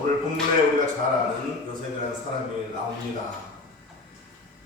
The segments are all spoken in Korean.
오늘 본문에 우리가 잘 아는 요셉이라는 사람이 나옵니다.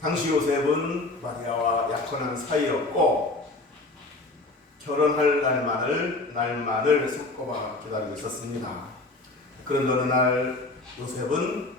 당시 요셉은 마리아와 약혼한 사이였고 결혼할 날만을 손꼽아 기다리고 있었습니다. 그런 어느 날 요셉은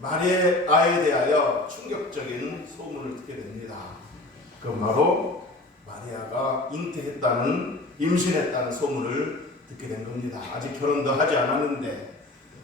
마리아에 대하여 충격적인 소문을 듣게 됩니다. 그건 바로 마리아가 임신했다는 소문을 듣게 된 겁니다. 아직 결혼도 하지 않았는데,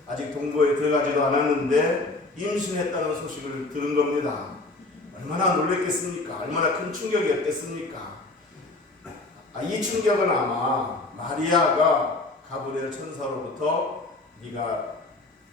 아직 동거에 들어가지도 않았는데 임신했다는 소식을 들은 겁니다. 얼마나 놀랬겠습니까? 얼마나 큰 충격이었겠습니까? 이 충격은 아마 마리아가 가브리엘 천사로부터 네가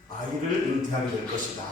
아이를 잉태하게 될 것이다.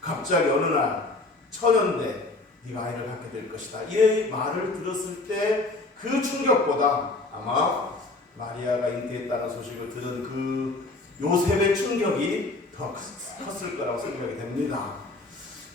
갑자기 어느 날 처녀인데 네가 아이를 갖게 될 것이다. 이 말을 들었을 때 그 충격보다 아마 마리아가 잉태했다는 소식을 들은 그 요셉의 충격이 더 컸을 거라고 생각이 됩니다.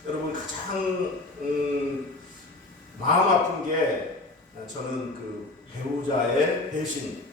여러분 가장 마음 아픈 게 저는 그 배우자의 배신,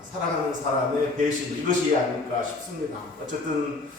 사랑하는 사람의 배신, 이것이 아닐까 싶습니다. 어쨌든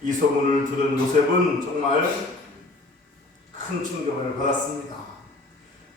이 소문을 들은 요셉은 정말 큰 충격을 받았습니다.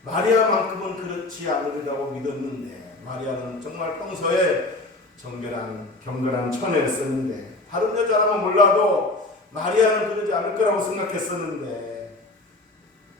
마리아만큼은 그렇지 않으리라고 믿었는데, 마리아는 정말 평소에 경건한 처녀였었는데, 다른 여자라면 몰라도 마리아는 그러지 않을 거라고 생각했었는데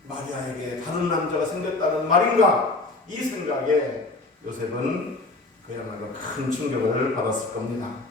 마리아에게 다른 남자가 생겼다는 말인가? 이 생각에 요셉은 그야말로 큰 충격을 받았을 겁니다.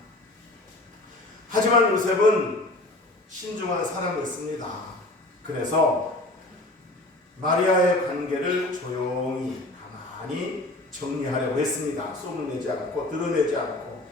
하지만 요셉은 신중한 사람이었습니다. 그래서 마리아의 관계를 조용히 가만히 정리하려고 했습니다. 소문내지 않고 드러내지 않고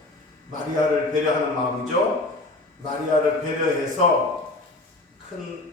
마리아를 배려하는 마음이죠. 마리아를 배려해서 큰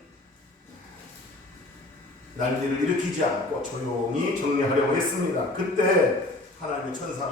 난리를 일으키지 않고 조용히 정리하려고 했습니다. 그때 하나님의 천사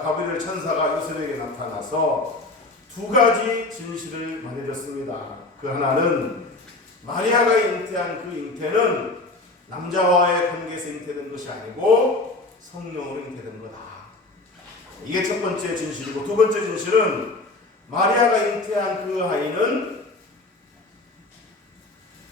가브리엘 천사가 요셉에게 나타나서 두 가지 진실을 말해줬습니다. 그 하나는 마리아가 잉태한 그 잉태는 남자와의 관계에서 잉태된 것이 아니고 성령으로 잉태된 거다. 이게 첫 번째 진실이고, 두 번째 진실은 마리아가 잉태한 그 아이는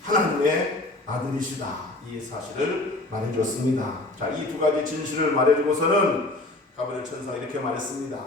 하나님의 아들이시다. 이 사실을 말해줬습니다. 자, 이 두 가지 진실을 말해주고서는 가브리엘 천사가 이렇게 말했습니다.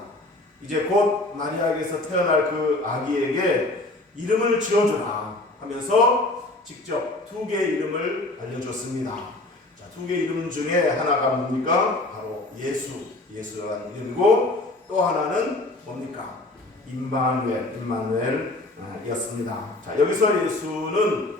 이제 곧 마리아에게서 태어날 그 아기에게 이름을 지어주라 하면서 직접 두 개의 이름을 알려줬습니다. 자, 두 개의 이름 중에 하나가 뭡니까? 바로 예수라는 이름이고, 또 하나는 뭡니까? 임마누엘이었습니다. 자, 여기서 예수는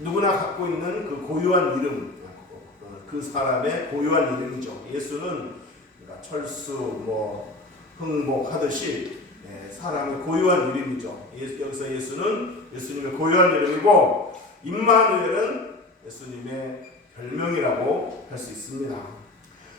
누구나 갖고 있는 그 고유한 이름, 그 사람의 고유한 이름이죠. 예수는 그러니까 철수, 흥복 하듯이 사람의 고유한 이름이죠. 여기서 예수는 예수님의 고유한 이름이고, 임마누엘은 예수님의 별명이라고 할 수 있습니다.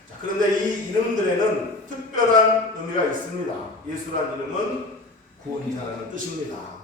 자, 그런데 이 이름들에는 특별한 의미가 있습니다. 예수라는 이름은 구원자라는 뜻입니다.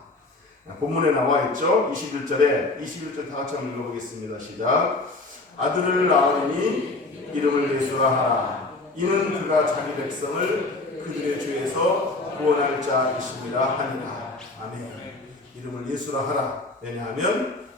본문에 나와 있죠. 21절 다 같이 한번 읽어보겠습니다. 시작. 아들을 낳으니 이름을 예수라 하라. 이는 그가 자기 백성을 그들의 죄에서 구원할 자이심이라 하니라. 아멘. 이름을 예수라 하라. 왜냐하면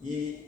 이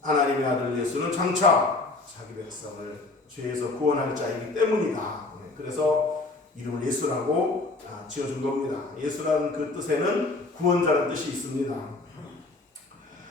하나님의 아들 예수는 장차 자기 백성을 죄에서 구원할 자이기 때문이다. 그래서 이름을 예수라고 지어준 겁니다. 예수라는 그 뜻에는 구원자라는 뜻이 있습니다.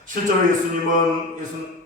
실제로 예수님은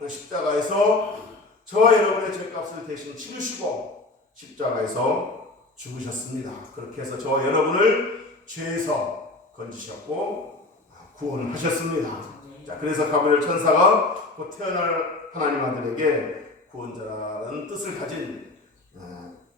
십자가에서 저와 여러분의 죄값을 대신 치르시고 십자가에서 죽으셨습니다. 그렇게 해서 저와 여러분을 죄에서 건지셨고 구원하셨습니다. 자, 그래서 가브리엘 천사가 곧 태어날 하나님 아들에게 구원자라는 뜻을 가진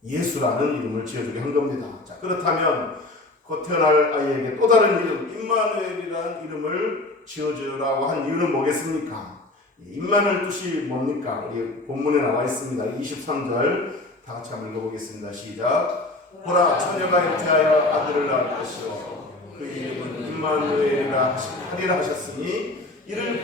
예수라는 이름을 지어주게 한 겁니다. 자, 그렇다면 곧 태어날 아이에게 또 다른 이름, 임마누엘이라는 이름을 지어주라고 한 이유는 뭐겠습니까? 임마누엘 뜻이 뭡니까? 우리 본문에 나와 있습니다. 23절 다 같이 한번 읽어보겠습니다. 시작. 보라, 처녀가 잉태하여 아들을 낳을 것이요 그 이름은 임마누엘이라 하리라 하셨으니 이를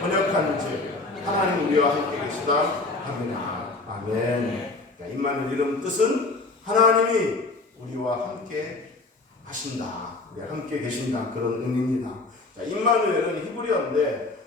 번역한즉 하나님 우리와 함께 계시다 하느냐. 아멘. 임마누엘 이름 뜻은 하나님이 우리와 함께 하신다, 우리 함께 계신다, 그런 의미입니다. 자, 임마누엘은 히브리어인데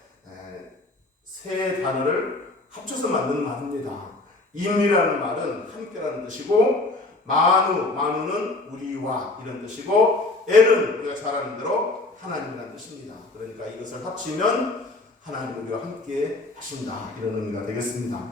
세 단어를 합쳐서 만든 말입니다. 임이라는 말은 함께라는 뜻이고, 마누는 우리와 이런 뜻이고, 엘은 우리가 잘 아는 대로 하나님이라는 뜻입니다. 그러니까 이것을 합치면 하나님 우리와 함께 하신다, 이런 의미가 되겠습니다.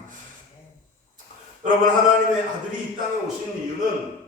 여러분, 하나님의 아들이 이 땅에 오신 이유는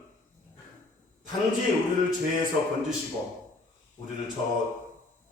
단지 우리를 죄에서 건지시고 우리를 저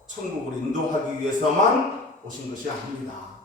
천국으로 인도하기 위해서만 오신 것이 아닙니다.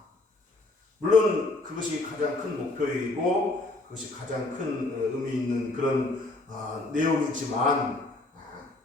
물론 그것이 가장 큰 목표이고 그것이 가장 큰 의미 있는 그런 내용이지만,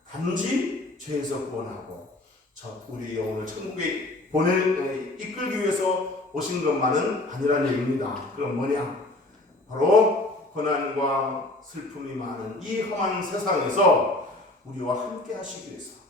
단지 죄에서 구원하고 우리 영혼을 천국에 이끌기 위해서 오신 것만은 아니라는 얘기입니다. 그럼 뭐냐? 바로 고난과 슬픔이 많은 이 험한 세상에서 우리와 함께 하시기 위해서,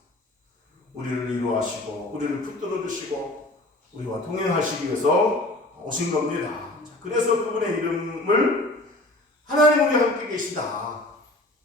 우리를 위로하시고 우리를 붙들어 주시고 우리와 동행하시기 위해서 오신 겁니다. 그래서 그분의 이름을 하나님 우리와 함께 계시다,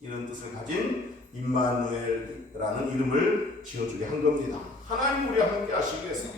이런 뜻을 가진 임마누엘이라는 이름을 지어주게 한 겁니다. 하나님 우리와 함께 하시기 위해서.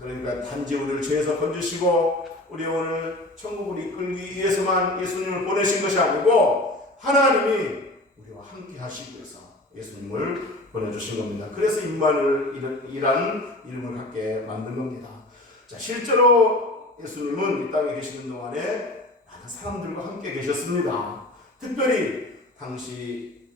그러니까 단지 우리를 죄에서 건지시고 우리 오늘 천국을 이끌기 위해서만 예수님을 보내신 것이 아니고, 하나님이 우리와 함께 하시기 위해서 예수님을 보내주신 겁니다. 그래서 임마누엘이라는 이름을 갖게 만든 겁니다. 자, 실제로 예수님은 이 땅에 계시는 동안에 많은 사람들과 함께 계셨습니다. 특별히 당시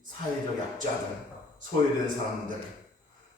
사회적 약자들, 소외된 사람들,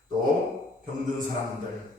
또 병든 사람들,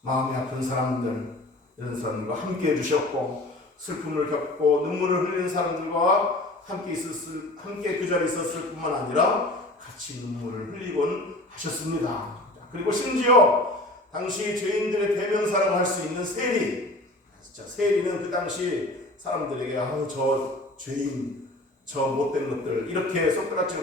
마음이 아픈 사람들, 이런 사람들과 함께 해주셨고, 슬픔을 겪고 눈물을 흘리는 사람들과 함께 그 자리에 있었을 뿐만 아니라 같이 눈물을 흘리곤 하셨습니다. 그리고 심지어 당시 죄인들의 대명사라고 할 수 있는 세리, 세리는 그 당시 사람들에게 저 죄인, 저 못된 것들, 이렇게 손가락질을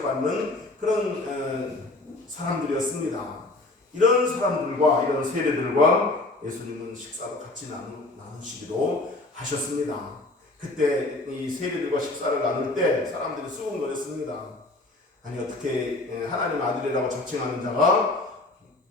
받는 그런 사람들이었습니다. 이런 사람들과, 이런 세리들과 예수님은 식사도 같이 나누시기도 하셨습니다. 그때 이 세리들과 식사를 나눌 때 사람들이 수군거렸습니다. 아니, 어떻게 하나님 아들이라고 자칭하는 자가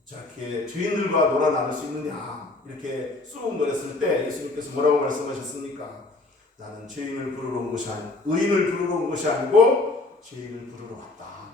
저렇게 죄인들과 놀아 나눌 수 있느냐, 이렇게 수군거렸을 때 예수님께서 뭐라고 말씀하셨습니까? 나는 의인을 부르러 온 것이 아니고 죄인을 부르러 왔다.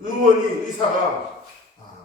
의사가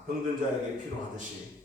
병든 자에게 필요하듯이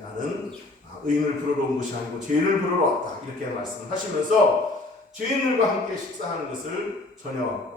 나는 의인을 부르러 온 것이 아니고 죄인을 부르러 왔다, 이렇게 말씀하시면서 죄인들과 함께 식사하는 것을 전혀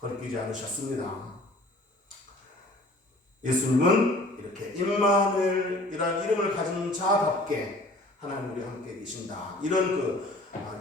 거리끼지 않으셨습니다. 예수님은 이렇게 임마누엘이라는 이름을 가진 자답게 하나님 우리와 함께 계신다, 이런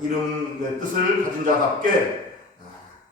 이름의 뜻을 가진 자답게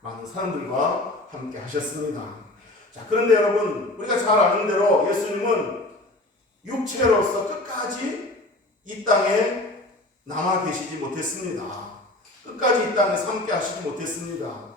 많은 사람들과 함께 하셨습니다. 자, 그런데 여러분, 우리가 잘 아는 대로 예수님은 육체로서 끝까지 이 땅에 남아 계시지 못했습니다. 끝까지 이 땅에서 함께 하시지 못했습니다.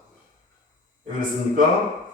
왜 그렇습니까?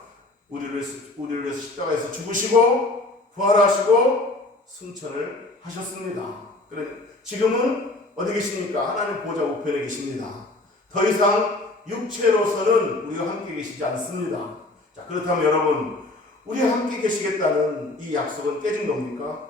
우리를 위해서 십자가에서 죽으시고 부활하시고 승천을 하셨습니다. 그래, 지금은 어디 계십니까? 하나님 보좌 우편에 계십니다. 더 이상 육체로서는 우리와 함께 계시지 않습니다. 자, 그렇다면 여러분, 우리와 함께 계시겠다는 이 약속은 깨진 겁니까?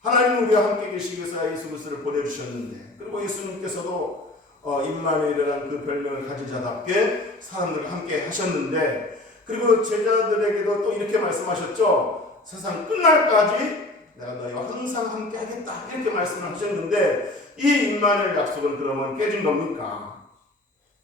하나님은 우리와 함께 계시기 위해서 예수 그리스도를 보내주셨는데, 그리고 예수님께서도 임마누엘이라는 그 별명을 가진 자답게 사람들과 함께 하셨는데, 그리고 제자들에게도 또 이렇게 말씀하셨죠. 세상 끝날까지 내가 너희와 항상 함께 하겠다, 이렇게 말씀을 하셨는데, 이 임마누엘 약속은 그러면 깨진 겁니까?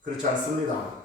그렇지 않습니다.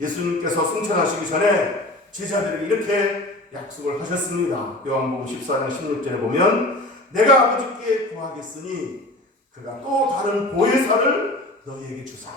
예수님께서 승천하시기 전에 제자들에게 이렇게 약속을 하셨습니다. 요한복음 14장 16절에 보면 내가 아버지께 구하겠으니 그가 또 다른 보혜사를 너희에게 주사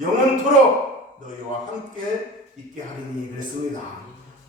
영원토록 너희와 함께 있게 하리니, 그랬습니다.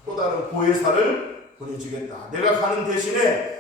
또 다른 보혜사를 보내주겠다. 내가 가는 대신에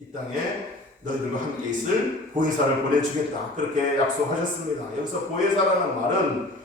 이 땅에 너희들과 함께 있을 보혜사를 보내주겠다, 그렇게 약속하셨습니다. 여기서 보혜사라는 말은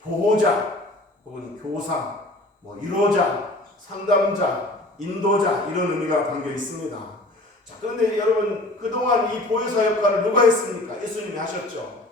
보호자 혹은 교사, 위로자, 상담자, 인도자, 이런 의미가 담겨 있습니다. 자, 그런데 여러분, 그동안 이 보혜사 역할을 누가 했습니까? 예수님이 하셨죠.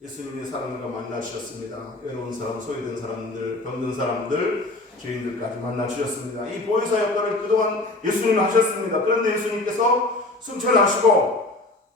예수님이 사람들과 만나주셨습니다. 외로운 사람, 소외된 사람들, 병든 사람들, 죄인들까지 만나주셨습니다. 이 보혜사 역할을 그동안 예수님이 하셨습니다. 그런데 예수님께서 승천하시고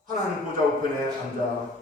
하나님 보좌 우편에 앉아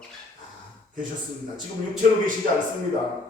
계셨습니다. 지금 육체로 계시지 않습니다.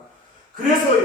그래서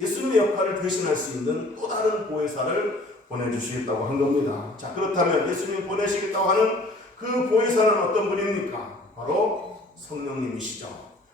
예수님의 역할을 대신할 수 있는 또 다른 보혜사를 보내주시겠다고 한 겁니다. 자, 그렇다면 예수님 보내시겠다고 하는 그 보혜사는 어떤 분입니까? 바로 성령님이시죠.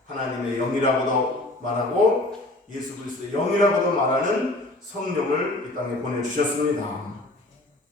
하나님의 영이라고도 말하고 예수 그리스도의 영이라고도 말하는 성령을 이 땅에 보내주셨습니다.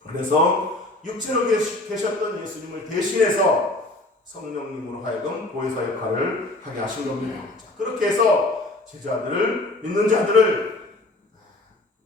그래서 육체로 계셨던 예수님을 대신해서 성령님으로 하여금 보혜사 역할을 하게 하신 겁니다. 자, 그렇게 해서 제자들을, 믿는 자들을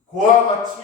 고와 같이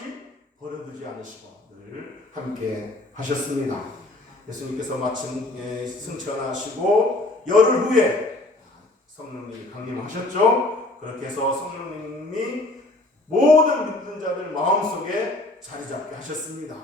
버려두지 않으시고 늘 함께 하셨습니다. 예수님께서 마침 승천하시고 열흘 후에 성령님이 강림하셨죠. 그렇게 해서 성령님이 모든 믿는 자들 마음속에 자리 잡게 하셨습니다.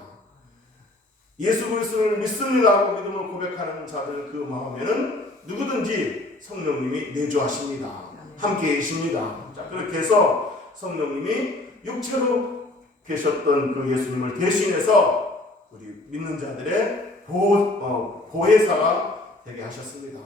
예수 그리스도를 믿습니다 하고 믿음을 고백하는 자들 그 마음에는 누구든지 성령님이 내주하십니다. 함께 계십니다. 자, 그렇게 해서 성령님이 육체로 계셨던 그 예수님을 대신해서 우리 믿는 자들의 보혜사가 되게 하셨습니다.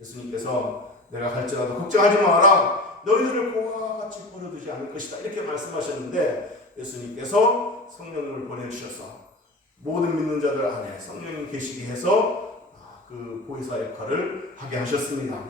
예수님께서 내가 갈지라도 걱정하지 마라. 너희들을 고와 같이 버려두지 않을 것이다. 이렇게 말씀하셨는데 예수님께서 성령님을 보내주셔서 모든 믿는 자들 안에 성령님 계시게 해서 그 보혜사 역할을 하게 하셨습니다.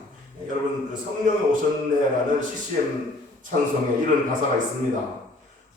여러분, 그 성령이 오셨네라는 CCM 찬송에 이런 가사가 있습니다.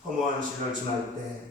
허무한 시를 지날 때,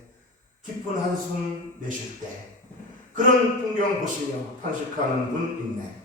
깊은 한숨 내쉴 때, 그런 풍경 보시며 탄식하는 분 있네.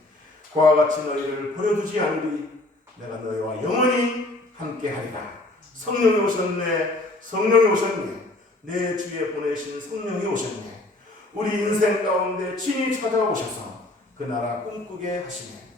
그와 같이 너희를 버려두지 않으리. 내가 너희와 영원히 함께하리라. 성령이 오셨네. 성령이 오셨네. 내 주에 보내신 성령이 오셨네. 우리 인생 가운데 친히 찾아오셔서 그 나라 꿈꾸게 하시네.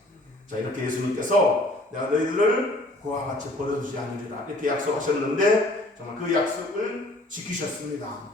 자, 이렇게 예수님께서 내가 너희들을 그와 같이 버려두지 않으리라 이렇게 약속하셨는데 정말 그 약속을 지키셨습니다.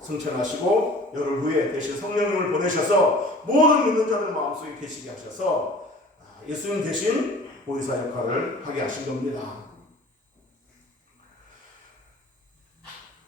승천하시고 열흘 후에 대신 성령님을 보내셔서 모든 믿는 자들 마음속에 계시게 하셔서 예수님 대신 보혜사 역할을 하게 하신 겁니다.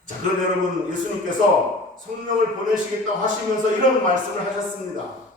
자, 그런데 여러분, 예수님께서 성령을 보내시겠다고 하시면서 이런 말씀을 하셨습니다.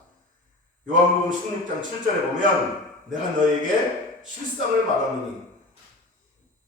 요한복음 16장 7절에 보면 내가 너에게 실상을 말하느니,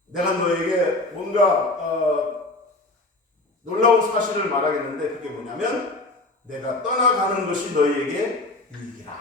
내가 너에게 뭔가 놀라운 사실을 말하겠는데 그게 뭐냐면 내가 떠나가는 것이 너희에게 유익이라.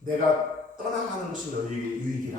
내가 떠나가는 것이 너희에게 유익이라.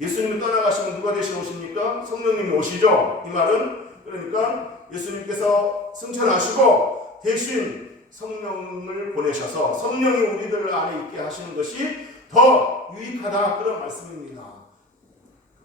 예수님이 떠나가시면 누가 대신 오십니까? 성령님이 오시죠. 이 말은 그러니까 예수님께서 승천하시고 대신 성령을 보내셔서 성령이 우리들 안에 있게 하시는 것이 더 유익하다, 그런 말씀입니다.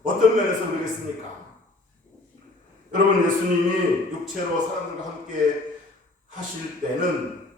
어떤 면에서 그러겠습니까? 여러분, 예수님이 육체로 사람들과 함께 하실 때는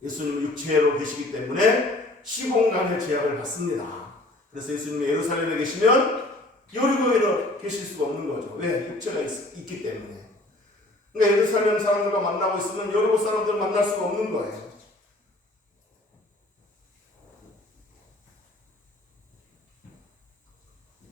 예수님은 육체로 계시기 때문에 시공간의 제약을 받습니다. 그래서 예수님이 예루살렘에 계시면 여리고에 계실 수가 없는 거죠. 왜? 육체가 있기 때문에. 그러니까 예루살렘 사람들과 만나고 있으면 여리고 사람들을 만날 수가 없는 거예요.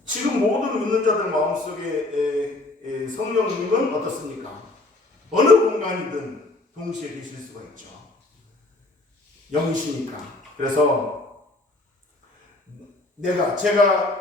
지금 모든 믿는 자들 마음속에 성령님은 어떻습니까? 어느 공간이든 동시에 계실 수가 있죠. 영이시니까. 그래서 제가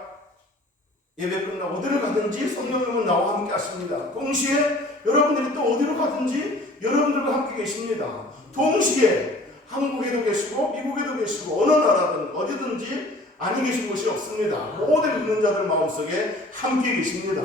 예배 끝나고 어디를 가든지 성령님은 나와 함께 하십니다. 동시에 여러분들이 또 어디로 가든지 여러분들과 함께 계십니다. 동시에 한국에도 계시고 미국에도 계시고 어느 나라든 어디든지 아니 계신 곳이 없습니다. 모든 믿는 자들 마음속에 함께 계십니다.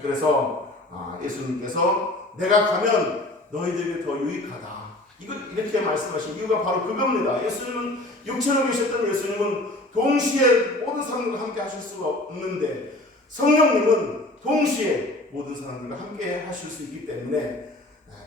그래서 예수님께서 내가 가면 너희들에게 더 유익하다, 이렇게 말씀하신 이유가 바로 그겁니다. 예수님은 육체로 계셨던 예수님은 동시에 모든 사람들과 함께 하실 수가 없는데 성령님은 동시에 모든 사람들과 함께 하실 수 있기 때문에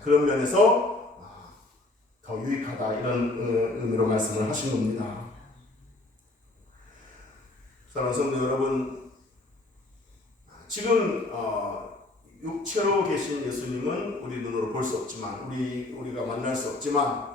그런 면에서 더 유익하다, 이런 의미로 말씀을 하신 겁니다. 사랑하는 성도 여러분, 지금 육체로 계신 예수님은 우리 눈으로 볼 수 없지만, 우리가 만날 수 없지만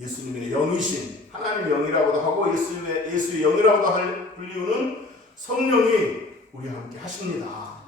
예수님의 영이신 하나님의 영이라고도 하고 예수의 영이라고도 불리우는 성령이 우리와 함께 하십니다.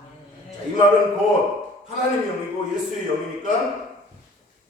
자, 이 말은 곧 하나님의 영이고 예수의 영이니까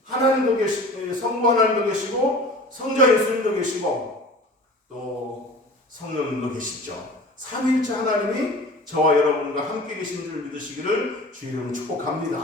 하나님도 계시고 성부 하나님도 계시고 성자 예수님도 계시고 또 성령님도 계시죠. 삼위일체 하나님이 저와 여러분과 함께 계신 줄 믿으시기를 주의 이름으로 축복합니다.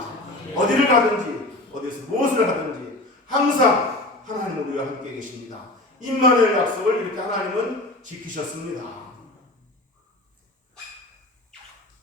어디를 가든지 어디에서 무엇을 하든지 항상 하나님은 우리와 함께 계십니다. 임마누엘 약속을 이렇게 하나님은 지키셨습니다.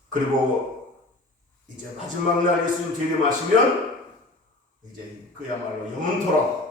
그리고 이제 마지막 날 예수님 재림하시면 이제 그야말로 영원토록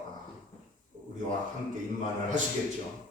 우리와 함께 임만을 하시겠죠.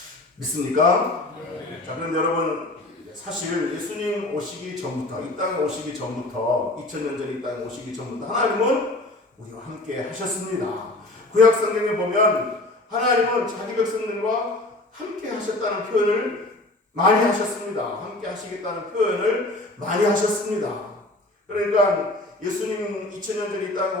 믿습니까? 네. 자, 그런데 여러분 사실 예수님 오시기 전부터 이 땅에 오시기 전부터 2000년 전에 이 땅에 오시기 전부터 하나님은 우리와 함께 하셨습니다. 구약 성경에 보면 하나님은 자기 백성들과 함께 하셨다는 표현을 많이 하셨습니다. 함께 하시겠다는 표현을 많이 하셨습니다. 그러니까 예수님 2000년 전에 이 땅에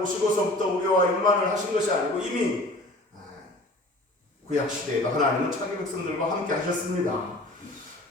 오시고서부터 우리와 임만을 하신 것이 아니고 이미 구약 시대에도 하나님은 자기 백성들과 함께 하셨습니다.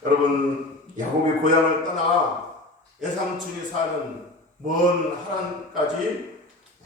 여러분 야곱이 고향을 떠나 외삼촌이 사는 먼 하란까지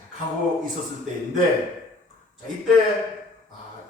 가고 있었을 때인데, 자 이때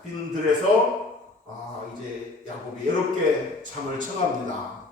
빈 들에서 이제 야곱이 외롭게 잠을 청합니다.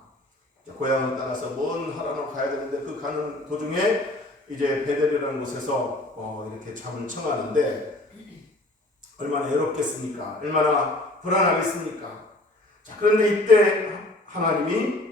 고향을 떠나서 먼 하란으로 가야 되는데 그 가는 도중에 이제 베델이라는 곳에서 이렇게 잠을 청하는데 얼마나 외롭겠습니까? 얼마나 불안하겠습니까? 자, 그런데 이때 하나님이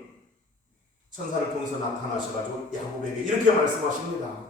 천사를 통해서 나타나셔가지고 야곱에게 이렇게 말씀하십니다.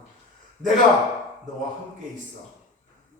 내가 너와 함께 있어.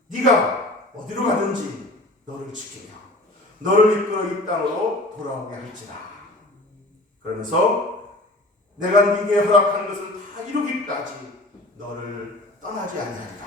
네가 어디로 가든지 너를 지키며 너를 이끌어 이 땅으로 돌아오게 할지라. 그러면서 내가 네게 허락하는 것을 다 이루기까지 너를 떠나지 아니하리라.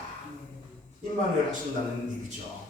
임마누엘 하신다는 얘기죠.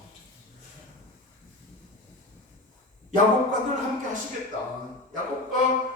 야곱과 늘 함께 하시겠다. 야곱과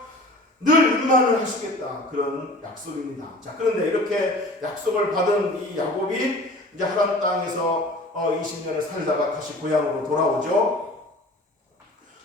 늘 임만을 하시겠다. 그런 약속입니다. 자, 그런데 이렇게 약속을 받은 이 야곱이 이제 하란 땅에서 20년을 살다가 다시 고향으로 돌아오죠.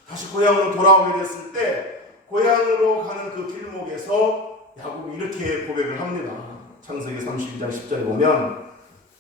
다시 고향으로 돌아오게 됐을 때 고향으로 가는 그 길목에서 야곱이 이렇게 고백을 합니다. 창세기 32장 10절에 보면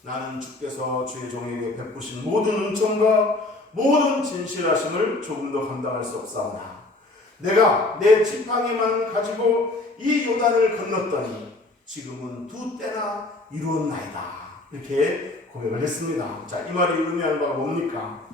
나는 주께서 주의 종에게 베푸신 모든 은총과 모든 진실하심을 조금도 감당할 수 없사오나 내가 내 지팡이만 가지고 이 요단을 건넜더니 지금은 2때나 이루었나이다. 이렇게 고백을 했습니다. 자, 이 말이 의미하는 바가 뭡니까?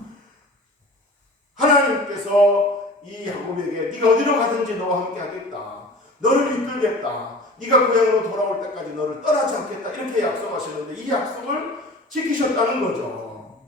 하나님께서 이 야곱에게 네가 어디로 가든지 너와 함께 하겠다. 너를 이끌겠다. 네가 고향으로 돌아올 때까지 너를 떠나지 않겠다. 이렇게 약속하셨는데 이 약속을 지키셨다는 거죠.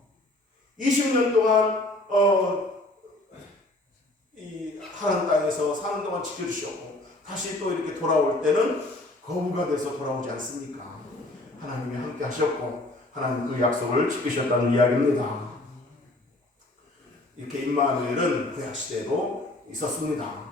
20년 동안 이 하란 땅에서 사는 동안 지켜주셨고 다시 또 이렇게 돌아올 때는 거부가 돼서 돌아오지 않습니까? 하나님이 함께 하셨고 하나님 그 약속을 지키셨다는 이야기입니다. 이렇게 임마누엘은 구약시대에도 있었습니다.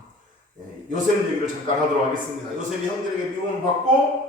요셉 얘기를 잠깐 하도록 하겠습니다. 요셉이 형들에게 미움을 받고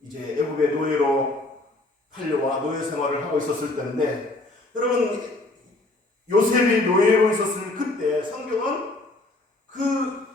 이제 애굽의 노예로 팔려와 노예 생활을 하고 있었을 때인데, 여러분 요셉이 노예로 있었을 그때 성경은 그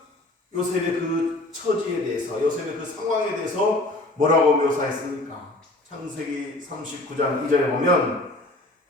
요셉의 그 처지에 대해서 요셉의 그 상황에 대해서 뭐라고 묘사했습니까? 창세기 39장 2절에 보면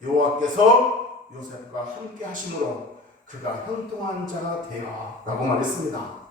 여호와께서 요셉과 함께 하심으로 그가 형통한 자가 되어 라고 말했습니다.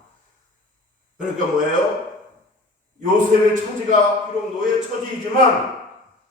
그러니까 뭐예요? 요셉의 처지가 비록 노예 처지이지만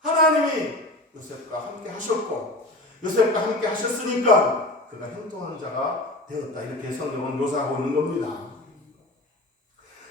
하나님이 요셉과 함께 하셨고 요셉과 함께 하셨으니까 그가 형통한 자가 되었다. 이렇게 성경은 묘사하고 있는 겁니다.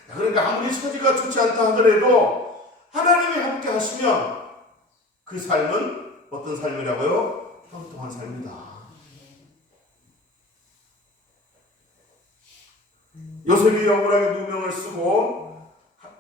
그러니까 아무리 처지가 좋지 않다 하더라도 하나님이 함께 하시면 그 삶은 어떤 삶이라고요? 형통한 삶이다. 요셉이 억울하게 누명을 쓰고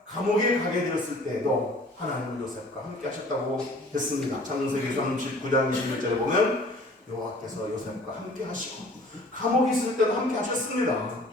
감옥에 가게 되었을 때에도 하나님은 요셉과 함께 하셨다고 했습니다. 창세기 39장 21절에 보면 여호와께서 요셉과 함께 하시고 감옥에 있을 때도 함께 하셨습니다.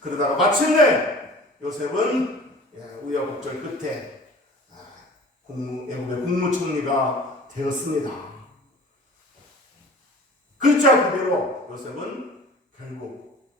그러다가 마침내 요셉은 우여곡절 끝에 애굽의 국무총리가 되었습니다. 글자 그대로 요셉은 결국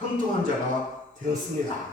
형통한 자가 되었습니다.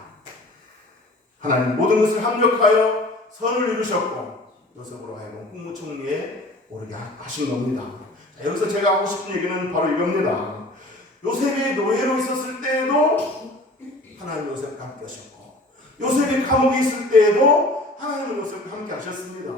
하나님 모든 것을 합력하여 선을 이루셨고 요셉으로 하여금 국무총리에 오르게 하신 겁니다. 자, 여기서 제가 하고 싶은 얘기는 바로 이겁니다. 요셉이 노예로 있었을 때에도 하나님 요셉과 함께 하셨고, 요셉이 감옥에 있을 때에도 하나님은 요셉과 함께 하셨습니다.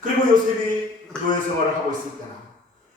그리고 요셉이 노예 생활을 하고 있을 때나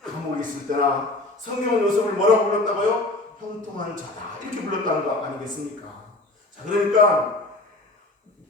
감옥에 있을 때나 성경은 요셉을 뭐라고 불렀다고요? 형통한 자다 이렇게 불렀다는 거 아니겠습니까? 자, 그러니까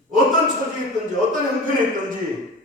어떤 처지에 있든지 어떤 형편에 있든지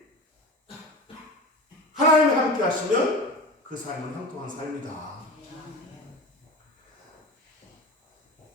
하나님이 함께 하시면 그 삶은 형통한 삶이다.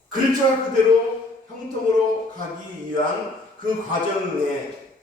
글자 그대로 형통으로 가기 위한 그 과정에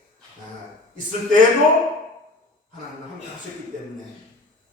있을 때에도 하나님은 함께 하셨기 때문에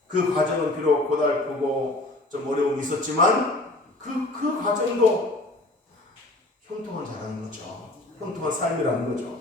그 과정은 비록 고달프고 좀 어려움이 있었지만 그 과정도 형통한 자라는 거죠. 형통한 삶이라는 거죠.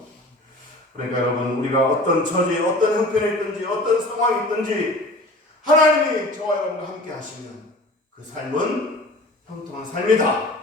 그러니까 여러분, 우리가 어떤 처지에 어떤 형편에 있든지 어떤 상황이 있든지 하나님이 저와 여러분과 함께 하시면 그 삶은 형통한 삶이다.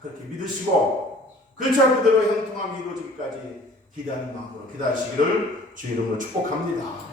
그렇게 믿으시고 글자 그대로 형통함이 이루어지기까지 기대하는 마음으로 기다리시기를 주 이름으로 축복합니다.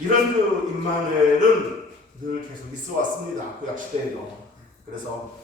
이런 그 임마누엘은 늘 계속 있어 왔습니다. 구약 시대에도. 그래서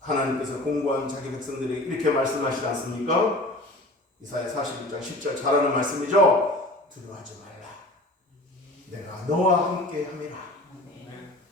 하나님께서 공고한 자기 백성들에게 이렇게 말씀하시지 않습니까? 이사야 41장 10절 잘하는 말씀이죠. 두려워하지 말라. 내가 너와 함께 함이라.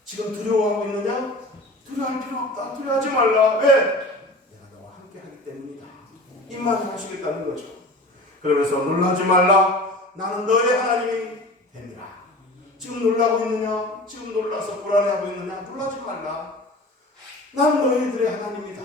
지금 두려워하고 있느냐? 두려워할 필요 없다. 두려워하지 말라. 왜? 내가 너와 함께 하기 때문이다. 임마누엘 하시겠다는 거죠. 그러면서 놀라지 말라. 나는 너의 하나님이 됨이라. 지금 놀라고 있느냐? 지금 놀라서 불안해하고 있느냐? 놀라지 말라. 나는 너희들의 하나님이다.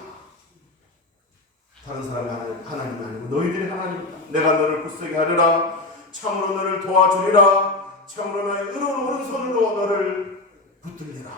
다른 사람의 하나님이 아니고 너희들의 하나님이다. 내가 너를 굳세게 하리라. 참으로 너를 도와주리라. 참으로 나의 의로운 오른손으로 너를 붙들리라.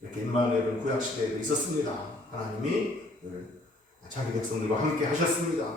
이렇게 임마누엘은 구약시대에도 있었습니다. 하나님이 자기 백성들과 함께 하셨습니다.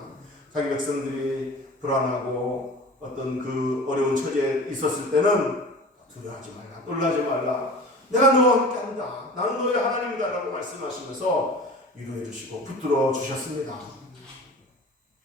자기 백성들이 불안하고 어떤 그 어려운 처지에 있었을 때는 두려워하지 말라. 놀라지 말라. 내가 너와 함께 한다. 나는 너의 하나님이다 라고 말씀하시면서 위로해 주시고 붙들어 주셨습니다.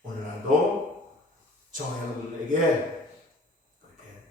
오늘날도 저와 여러분에게 그렇게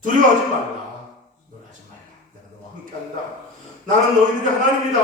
두려워하지 말라. 놀라지 말라. 내가 너와 함께 한다. 나는 너희들의 하나님이다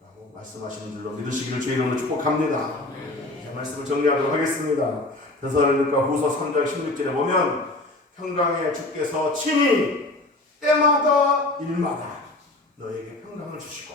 라고 말씀하시는 줄로 믿으시기를 주의 이름으로 축복합니다. 제 말씀을 정리하도록 하겠습니다. 데살로니가 후서 3장 16절에 보면 평강의 주께서 친히 때마다 일마다 너에게 평강을 주시고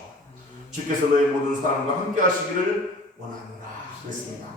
주께서 너의 모든 사람과 함께 하시기를 원하노라 그랬습니다.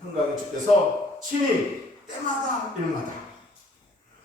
평강의 주께서 친히 때마다 일마다.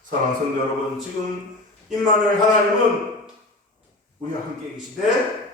사랑하는 성도 여러분, 지금 임마누엘 하나님은 우리와 함께 계시되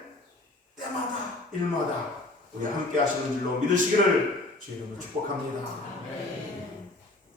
때마다 일마다 우리와 함께 하시는 줄로 믿으시기를 주의 이름으로 축복합니다.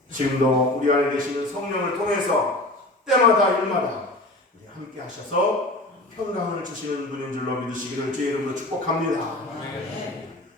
지금도 우리 안에 계시는 성령을 통해서 때마다 일마다 우리 함께 하셔서 평강을 주시는 분인 줄로 믿으시기를 주의 이름으로 축복합니다.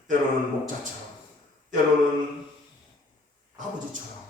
때로는 목자처럼, 때로는 아버지처럼,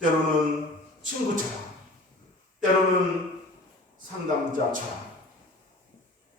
때로는 친구처럼, 때로는 상담자처럼,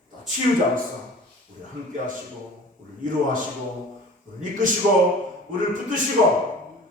또 치유자로서 우리를 함께 하시고 우리를 위로하시고 우리를 이끄시고 우리를 붙드시고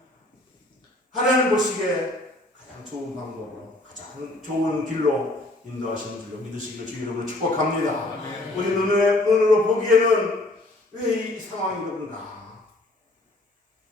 하나님 보시기에 가장 좋은 방법으로 가장 좋은 길로 인도하시는 줄로 믿으시기를 주의 이름으로 축복합니다. 우리 눈으로 보기에는 왜 이 상황이 그런가?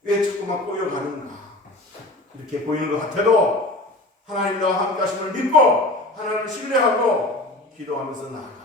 왜 자꾸만 꼬여가는가? 이렇게 보이는 것 같아도 하나님 나와 함께 하심을 믿고 하나님을 신뢰하고 기도하면서 나아가면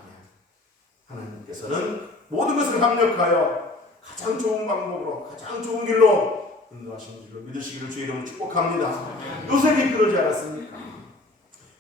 하나님께서는 모든 것을 합력하여 가장 좋은 방법으로 가장 좋은 길로 인도하시는 줄로 믿으시기를 주의 이름으로 축복합니다. 요셉이 그러지 않았습니까?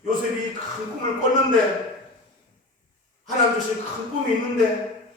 요셉이 큰 꿈을 꿨는데 하나님 주신 큰 꿈이 있는데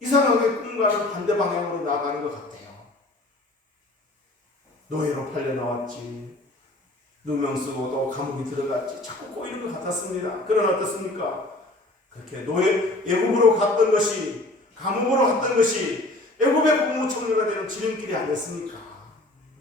이상하게 꿈과는 반대 방향으로 나아가는 것 같아요. 노예로 팔려 나왔지, 누명 쓰고 또 감옥에 들어갔지, 자꾸 꼬이는 것 같았습니다. 그러나 어떻습니까? 그렇게 애굽으로 갔던 것이, 감옥으로 갔던 것이 애굽의 국무총리가 되는 지름길이 아니었습니까?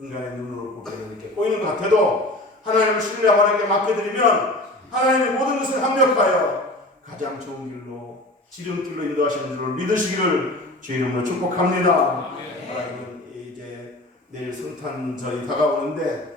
인간의 눈으로 보기에는 이렇게 보이는 것 같아도 하나님을 신뢰하고 하나님께 맡겨드리면 하나님이 모든 것을 합력하여 가장 좋은 길로 지름길로 인도하시는 줄을 믿으시기를 주의 이름으로 축복합니다. 하나님은 이제 내일 성탄절이 다가오는데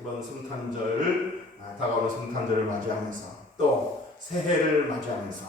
이번 성탄절 다가오는 성탄절을 맞이하면서 또 새해를 맞이하면서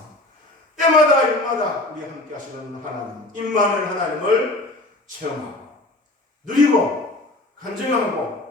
때마다 일마다 우리 함께 하시는 하나님 임마누엘 하나님을 체험하고 누리고 간증하고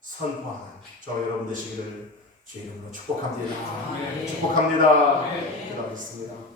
선포하는 저와 여러분 되시기를 주의 이름으로 축복합니다. 축복합니다. 기도하겠습니다.